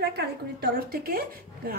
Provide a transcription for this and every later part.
বন্ধুরা, কারিকুরির তরফ থেকে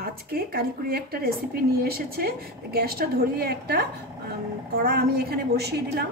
আজকে কারিকুরি একটা রেসিপি নিয়ে এসেছে। গ্যাসটা ধরিয়ে একটা কড়া আমি এখানে বসিয়ে দিলাম।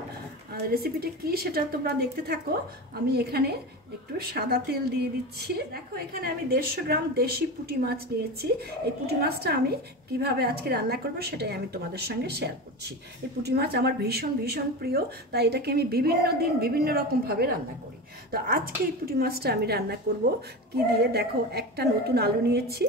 রেসিপিটা কি সেটা তোমরা দেখতে থাকো। আমি এখানে একটু সাদা তেল দিয়ে দিচ্ছি। দেখো, এখানে আমি 150 গ্রাম দেশি পুঁটি মাছ নিয়েছি। এই পুঁটি মাছটা আমি কিভাবে আজকে রান্না করব সেটাই আমি তোমাদের সঙ্গে শেয়ার করছি। এই পুঁটি মাছ আমার ভীষণ ভীষণ প্রিয়, তাই এটাকে আমি বিভিন্ন দিন বিভিন্ন রকমভাবে রান্না করি। তো আজকে এই পুঁটি মাছটা আমি রান্না করব কি দিয়ে, দেখো একটা নতুন আলু নিয়েছি,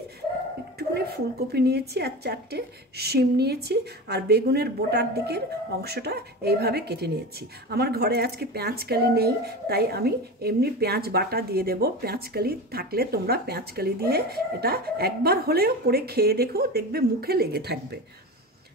একটুখানি ফুলকপি নিয়েছি, আর 4টে শিম নিয়েছি, আর বেগুনের বোটার দিকের অংশটা এইভাবে কেটে নিয়েছি। আমার ঘরে আজকে পেঁয়াজকালি নেই, তাই আমি এমনি পেঁয়াজ বাটা দিয়ে দেব। পেঁয়াজকালি থাকলে তোমরা পেঁয়াজকালি দিয়ে এটা একবার হলেও করে খেয়ে দেখো, দেখবে মুখে লেগে থাকবে।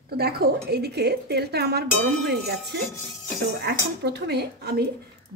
তো দেখো, এইদিকে তেলটা আমার গরম হয়ে গেছে। তো এখন প্রথমে আমি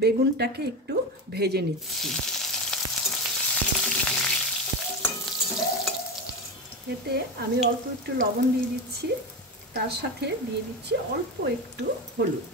বেগুনটাকে একটু ভেজে নিচ্ছি। এতে আমি অল্প একটু লবণ দিয়ে দিচ্ছি, তার সাথে দিয়ে দিচ্ছি অল্প একটু হলুদ।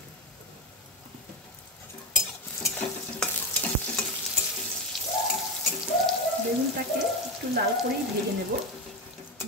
বেগুনটাকে একটু লাল করেই ভেজে নেব।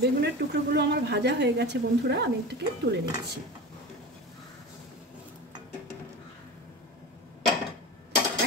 বেগুনের টুকরোগুলো আমার ভাজা হয়ে গেছে বন্ধুরা, আমি এটাকে তুলে নিচ্ছি।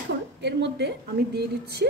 এখন এর মধ্যে আমি দিয়ে দিচ্ছি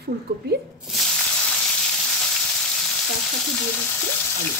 ফুলকপি, তার সাথে দিয়ে দিচ্ছি আলু।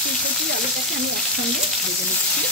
ফুলকপি আলুটাকে আমি একসঙ্গে ভেজে নিচ্ছি।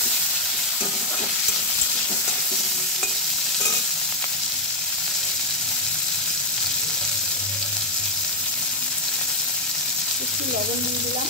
একটু লবণ দিয়ে দিলাম,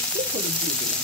একটু হলুদ দিয়ে দিলাম।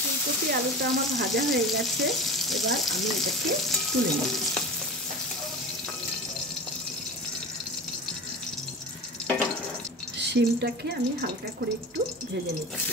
ফুলকপি আলুটা আমার ভাজা হয়ে গেছে, এবার আমি এটাকে তুলে নেব। শিমটাকে আমি হালকা করে একটু ভেজে নিচ্ছি।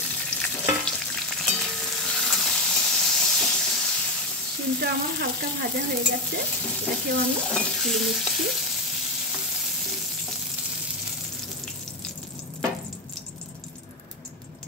শিমটা আমার হালকা ভাজা হয়ে গেছে, এটাকেও আমি তুলে নিচ্ছি।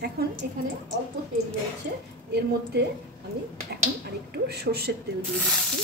এখন এখানে অল্প তেল রয়েছে, এর মধ্যে আমি এখন আরেকটু সর্ষের তেল দিয়ে দিচ্ছি।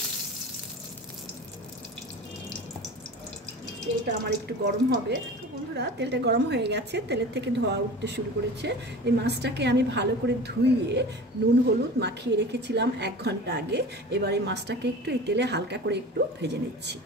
তেলটা আমার একটু গরম হবে। বন্ধুরা, তেলটা গরম হয়ে গেছে, তেলের থেকে ধোঁয়া উঠতে শুরু করেছে। এই মাছটাকে আমি ভালো করে ধুইয়ে নুন হলুদ মাখিয়ে রেখেছিলাম 1 ঘন্টা আগে। এবার এই মাছটাকে একটু এই তেলে হালকা করে একটু ভেজে নিচ্ছি।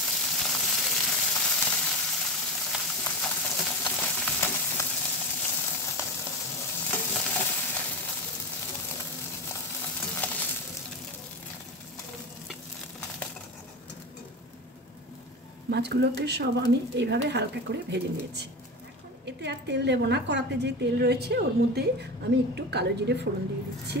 মাছগুলোকে সব আমি এইভাবে হালকা করে ভেজে নিয়েছি। এখন এতে আর তেল দেবো না, কড়াতে যে তেল রয়েছে ওর মধ্যে আমি একটু কালো জিরে ফোড়ন দিয়ে দিচ্ছি।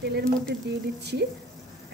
তেলের মধ্যে দিয়ে দিচ্ছি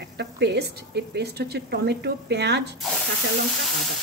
একটা পেস্ট। এই পেস্ট হচ্ছে টমেটো, পেঁয়াজ, কাঁচা লঙ্কা, আদা।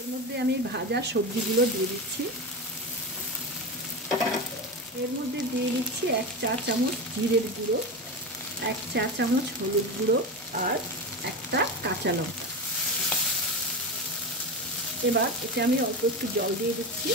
এর মধ্যে আমি ভাজা সবজিগুলো দিয়ে দিচ্ছি। এর মধ্যে দিয়ে দিচ্ছি 1 চা চামচ জিরের গুঁড়ো, 1 চা চামচ হলুদ গুঁড়ো, আর একটা কাঁচা লঙ্কা। এবার এতে আমি অল্প একটু জল দিয়ে দিচ্ছি।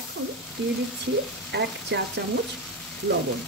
এখন দিয়ে দিচ্ছি 1 চা চামচ লবণ।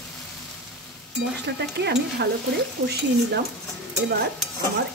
মশলাটাকে আমি ভালো করে কষিয়ে নিলাম। এবার আমার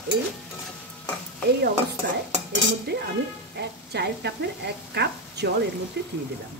এই অবস্থায় এর মধ্যে আমি 1 চায়ের কাপের 1 কাপ জল এর মধ্যে দিয়ে দিলাম।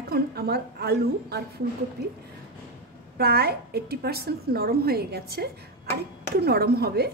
এখন আমার আলু আর ফুলকপি প্রায় 80% নরম হয়ে গেছে, আর একটু নরম হবে।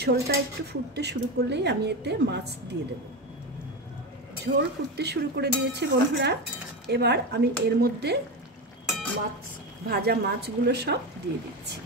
ঝোলটা একটু ফুটতে শুরু করলেই আমি এতে মাছ দিয়ে দেব। ঝোল ফুটতে শুরু করে দিয়েছে বন্ধুরা। এবার আমি এর মধ্যে ভাজা মাছগুলো সব দিয়ে দিচ্ছি।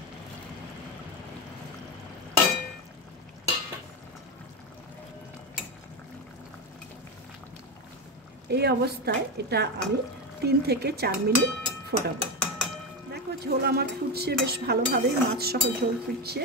এই অবস্থায় এটা আমি 3 থেকে 4 মিনিট ফোটাবো। দেখো ঝোল আমার ফুটছে বেশ ভালোভাবে, মাছ সহ ঝোল ফুটছে।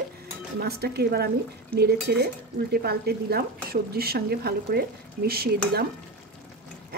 মাছটাকে এবার আমি নেড়ে চেড়ে উল্টে পাল্টে দিলাম, সবজির সঙ্গে ভালো করে মিশিয়ে দিলাম।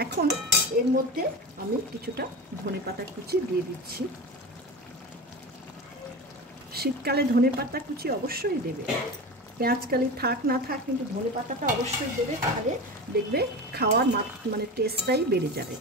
এখন এর মধ্যে আমি কিছুটা ধনেপাতা কুচি দিয়ে দিচ্ছি। শীতকালে ধনেপাতা কুচি অবশ্যই দেবে, পেঁয়াজকালি থাক না থাক কিন্তু ধনেপাতাটা অবশ্যই দেবে, তাহলে দেখবে খাওয়ার মানে টেস্টটাই বেড়ে যাবে।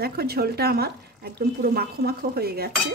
দেখো ঝোলটা আমার একদম পুরো মাখো মাখো হয়ে গেছে।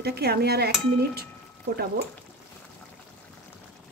এটাকে আমি আর 1 মিনিট ফোটাবো।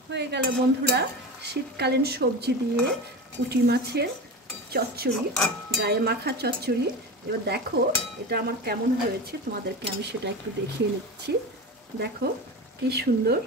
হয়ে গেল বন্ধুরা শীতকালীন সবজি দিয়ে পুঁটি মাছের চচ্চড়ি, গায়ে মাখা চচ্চড়ি। এবার দেখো এটা আমার কেমন হয়েছে, তোমাদেরকে আমি সেটা একটু দেখিয়ে নিচ্ছি। দেখো কি সুন্দর,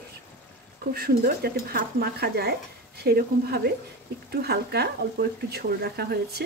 খুব সুন্দর, যাতে ভাত মাখা যায় সেই রকমভাবে একটু হালকা অল্প একটু ঝোল রাখা হয়েছে।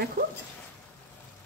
দেখো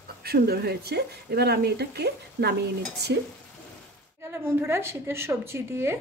খুব সুন্দর হয়েছে। এবার আমি এটাকে নামিয়ে নিচ্ছি। গেলে বন্ধুরা শীতের সবজি দিয়ে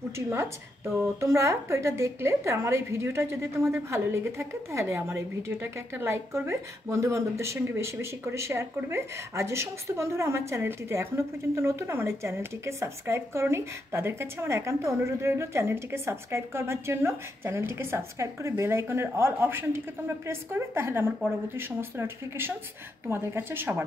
পুঁটি মাছ। তো তোমরা তো এটা দেখলে, তো আমার এই ভিডিওটা যদি তোমাদের ভালো লেগে থাকে তাহলে আমার এই ভিডিওটাকে একটা লাইক করবে, বন্ধুবান্ধবদের সঙ্গে বেশি বেশি করে শেয়ার করবে। আর যে সমস্ত বন্ধুরা আমার চ্যানেলটিতে এখনও পর্যন্ত নতুন, আমার এই চ্যানেলটিকে সাবস্ক্রাইব করনি, তাদের কাছে আমার একান্ত অনুরোধ রইল চ্যানেলটিকে সাবস্ক্রাইব করবার জন্য। চ্যানেলটিকে সাবস্ক্রাইব করে বেল আইকনের অল অপশনটিকে তোমরা প্রেস করবে, তাহলে আমার পরবর্তী সমস্ত নোটিফিকেশনস তোমাদের কাছে সবার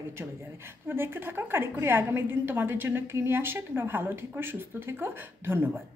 আগে চলে যাবে। তোমরা দেখতে থাকো কারিকুরি আগামী দিন তোমাদের জন্য কী নিয়ে আসে। তোমরা ভালো থেকো, সুস্থ থেকো, ধন্যবাদ।